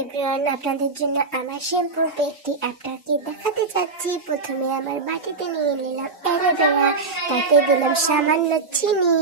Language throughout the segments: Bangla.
এভরিওয়ান, আপনাদের জন্য আমার শ্যাম্পুর পেটটি আপনাকে দেখাতে যাচ্ছি। প্রথমে আমার বাটিতে নিয়ে নিলাম অ্যালোভেরা, তাতে দিলাম সামান্য চিনি।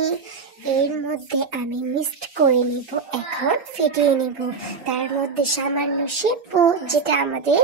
এর মধ্যে আমি মিক্সড করে নিব, এখন ফেটিয়ে নিব। তার মধ্যে সামান্য শ্যাম্পু, যেটা আমাদের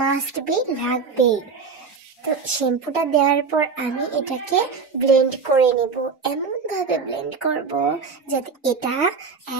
মাস্ট বি লাগবে। তো শ্যাম্পুটা দেওয়ার পর আমি এটাকে ব্লেন্ড করে নিব। এমন ভাবে ব্লেন্ড করব যাতে এটা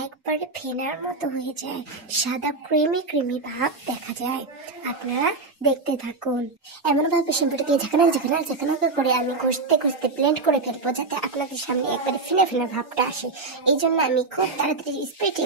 একবারে ফেনার মতো হয়ে যায়, সাদা ক্রিমি ক্রিমি ভাব দেখা যায়। আপনারা দেখতে থাকুন। এমন ভাবে শ্যাম্পুটাকে ঝাঁকানা করে আমি কষতে কষতে ব্লেন্ড করে ফেলবো, যাতে আপনাদের সামনে একবারে ফেনা ফেনা ভাবটা আসে। এই জন্য আমি খুব তাড়াতাড়ি স্পিডে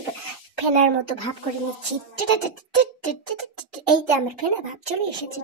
ফেনার মতো ভাব করে নিচ্ছি। এই যে আমার ফেনা ভাব চলে এসেছে।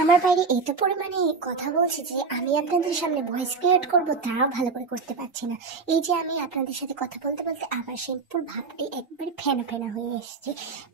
আমার বাইরে এত পরিমাণে কথা বলছে যে আমি আপনাদের সামনে ভয়েস ক্রিয়েট করবো তাও ভালো করে করতে পারছি না। এই যে আমি আপনাদের সাথে কথা বলতে বলতে আবার শ্যাম্পুর ভাবটি একবারে ফেনা ফেনা হয়ে এসেছে।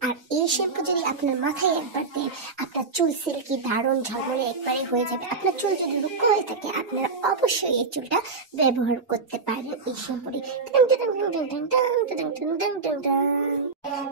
আর এই শ্যাম্পু যদি আপনার মাথায় একবার দেন, আপনার চুল সিল্কি দারুণ ঝলমলে একবারে হয়ে যাবে। আপনার চুল যদি রুক্ষ হয়ে থাকে, আপনারা অবশ্যই এই চুলটা ব্যবহার করতে পারেন এই শ্যাম্পুটি,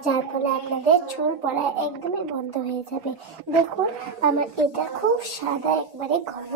যার ফলে আপনাদের চুল পড়া একদমই বন্ধ হয়ে যাবে। দেখুন আমার এটা খুব সাদা একবারে ঘন